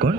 कोण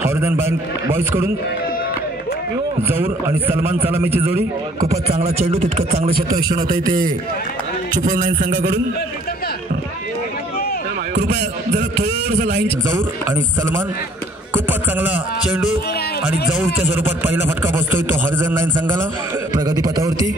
horizon boys कडून जौर आणि सलमान सलामीची जोडी. खूपच चांगला चेंडू, तितकं चांगलं क्षेत्ररक्षण होतंय ते चिपळूण लाईन संघाकडून. कृपया जरा थोडंसं लाईन. जौर आणि सलमान, खूपच चांगला चेंडू आणि जौरच्या स्वरूपात पहिला फटका बसतोय तो हॉरिझॉन लाईन संघाला प्रगतीपथावरती.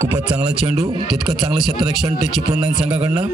खूपच चांगला चेंडू, तितकं चांगलं क्षेत्ररक्षण ते चिपळूण लाईन संघाकडनं.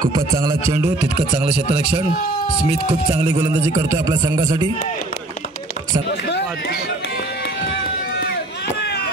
खूपच चांगला चेंडू, तितकं चांगलं क्षेत्ररक्षण. स्मिथ खूप चांगली गोलंदाजी करतोय आपल्या संघासाठी.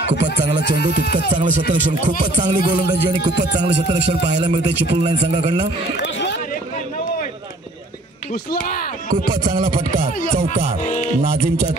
खूपच चांगला चेंडू, तितकंच चांगलं क्षेत्ररक्षण. खूपच चांगली गोलंदाजी आणि खूपच चांगलं क्षेत्ररक्षण पाहायला मिळतंय चिपळूण लाईन संघाकडनं. खूपच चांगला फटका, चौकार नाझीमच्या.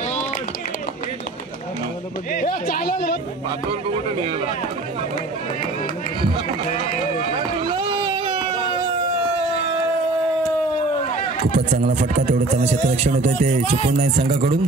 खूपच चांगला फटका, तेवढं चांगलं क्षेत्ररक्षण होतंय ते चिपळूण लाईन संघाकडून.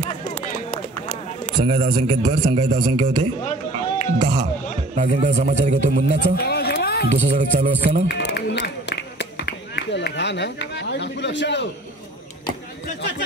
संघाची धावसंख्येत भर, संघाची धावसंख्या होते 10. नाझीमचा समाचार घेतोय मुन्नाचा. दुसरं षटक चालू असताना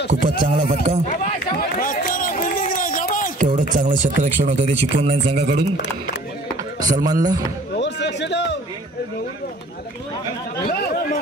खूपच चांगला फटका, तेवढंच चांगलं क्षेत्ररक्षण होतं ते चिपळूण लाईन संघाकडून. सलमानला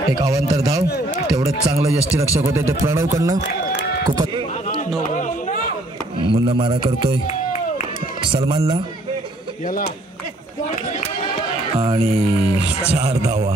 एक अवांतर धाव, तेवढंच चांगलं यष्टीरक्षक होते ते प्रणवकडनं. खूपच मुन्ना मारा करतोय सलमानला आणि 4 धावा.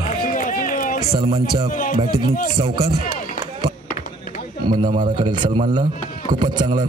सलमानच्या बॅटीतून चौकार. मुन्ना मारा करेल सलमानला. खूपच चांगला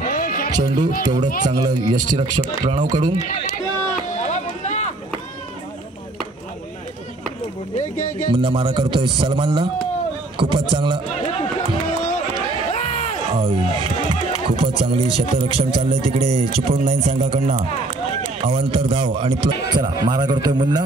चेंडू, तेवढंच चांगलं यष्टीरक्षक प्रणवकडून. मुन्ना मारा करतोय सलमानला. खूपच चांगला, खूपच चांगली क्षेत्ररक्षण चाललंय तिकडे चिपळूण लाईन संघाकडनं. अवांतर धाव आणि चला मारा करतोय मुन्ना.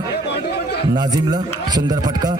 नाझीमला सुंदर फटका,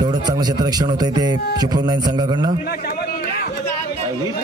तेवढंच चांगलं क्षेत्ररक्षण होतंय ते चिपळूण लाईन संघाकडनं.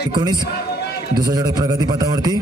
19. दुसऱ्या षटक प्रगतीपथावरती.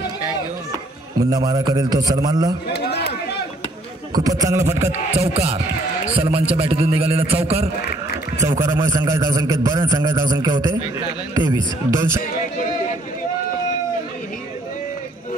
मुन्ना मारा करेल तो सलमानला. खूपच चांगला फटका, चौकार. सलमानच्या बॅटीतून निघालेला चौकार. चौकारामुळे संघाची धावसंख्येत भर, संघाची धावसंख्या होते 23.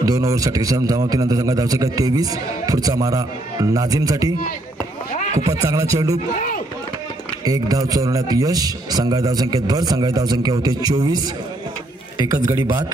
2 ओव्हर षटकांच्या समाप्तीनंतर संघाची धावसंख्या 23. पुढचा मारा नाझीमसाठी. खूपच चांगला चेंडू, 1 धाव चोरण्यात यश. संघाची धावसंख्येत भर, संघाची धावसंख्या होते 24. एकच गडी बाद.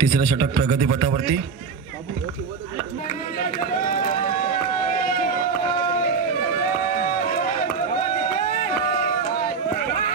तिसरं षटक प्रगतीपथावरती.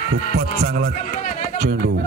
खूपच चांगला चेंडू,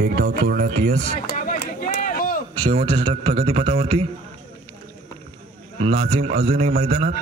1 धाव चोरण्यात यश. शेवटचे षटक प्रगतीपथावरती. नाझीम अजूनही मैदानात.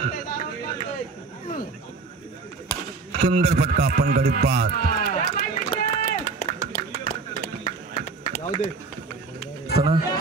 सुंदर फटका, पण गडी बाद.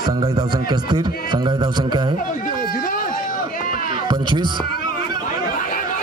संघाची धावसंख्या स्थिर, संघाची धावसंख्या आहे 25.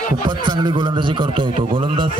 खूपच चांगली गोलंदाजी करतोय तो गोलंदाज.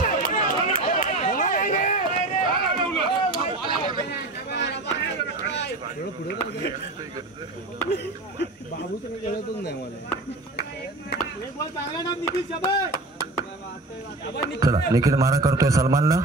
चला निखिल मारा करतोय सलमानला.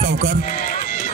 चौकार,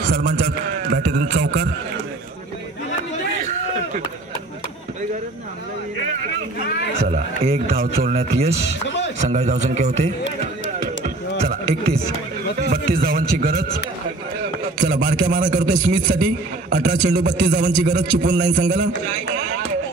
सलमानच्या बॅटीतून चौकार. चला 1 धाव चोरण्यात यश. संघाची धावसंख्या होते चला 31. 32 धावांची गरज. चला बारक्या मारा करतोय स्मिथ साठी. 18 चेंडू 32 धावांची गरज चिपळूण लाईन संघाला.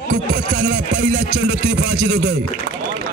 खूपच चांगला पहिला चेंडू त्रिफळाची होतोय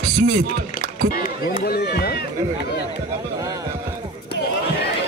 स्मिथ.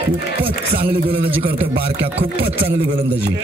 खूपच चांगली गोलंदाजी करतोय बारक्या, खूपच चांगली गोलंदाजी.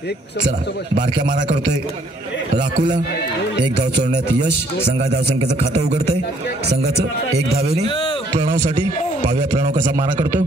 चला बारक्या मारा करतोय राकुला, एक धाव चोरण्यात यश. संघा धावसंख्येचं खातं उघडतंय संघाचं. एक धावेने प्रणवसाठी. पाहूया प्रणव कसा मारा करतो.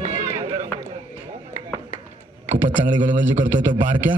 खूपच चांगली गोलंदाजी करतोय तो बारक्या.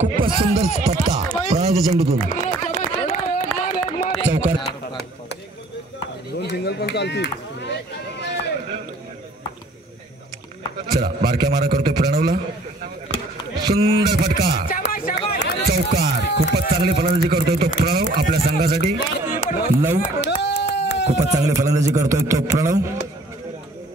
खूपच सुंदर फटका प्रणवच्या चेंडूतून. चौकार. चला बारक्या मारा करतोय प्रणवला. सुंदर फटका चौकार. खूपच चांगली फलंदाजी करतोय तो प्रणव आपल्या संघासाठी. 9. खूपच चांगली फलंदाजी करतोय तो प्रणव.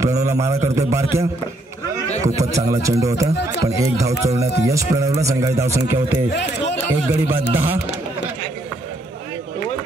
प्रणवला मारा करतोय बारक्या. खूपच चांगला चेंडू होता पण एक धाव चोरण्यात यश प्रणवला. संघाची धावसंख्या होते 1 गडी बाद 10.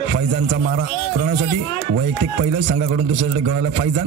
फैजानचा मारा प्रणवसाठी. वैयक्तिक पहिलं संघाकडून दुसऱ्यासाठी गणाला फैजान.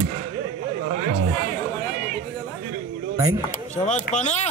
9.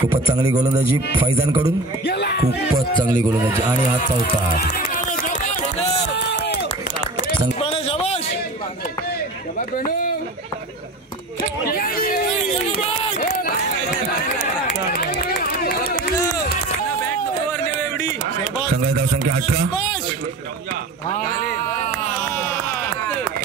खूपच चांगली गोलंदाजी फैजान कडून. खूपच चांगली गोलंदाजी आणि हा चौकार. संघाची धावसंख्या 18.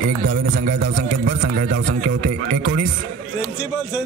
एक धावेने संघाची धावसंख्येत भर. संघाची धावसंख्या होते 19.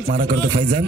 मारा करतो फैजान.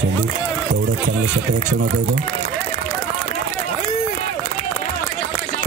चेंडू तेवढंच चांगलं क्षेत्ररक्षण होतंय तो.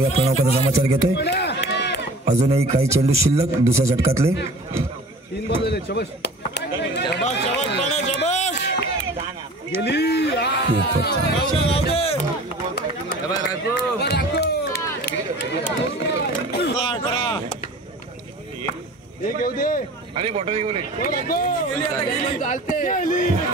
प्रणव कसा समाचार घेतोय. अजूनही काही चेंडू शिल्लक दुसऱ्या षटकातले.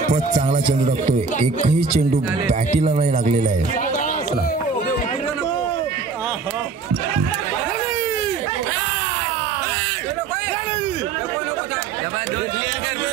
खूपच चांगला चेंडू टाकतोय. एकही चेंडू बॅटीला नाही लागलेला आहे.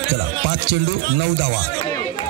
चला 5 चेंडू 9 धावा.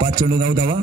5 चेंडू 9 धावा.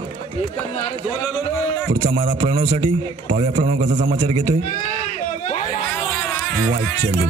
पुढचा मारा प्रणवसाठी. पाहूया प्रणव कसा समाचार घेतोय. वाईट चेंडू.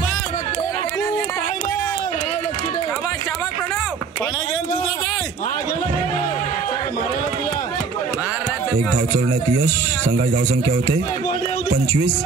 एक धाव चोरण्यात यश. संघाची धावसंख्या होते 25.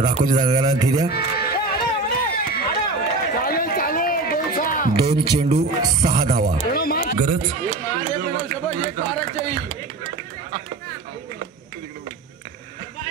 राखूच्या जागाला धीर्या. 2 चेंडू 6 धावा. गरज.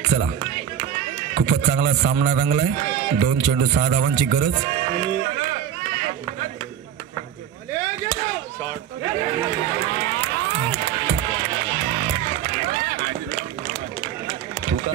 चला खूपच चांगला सामना रंगलाय. 2 चेंडू 6 धावांची गरज.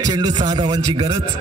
चेंडू 6 धावांची गरज.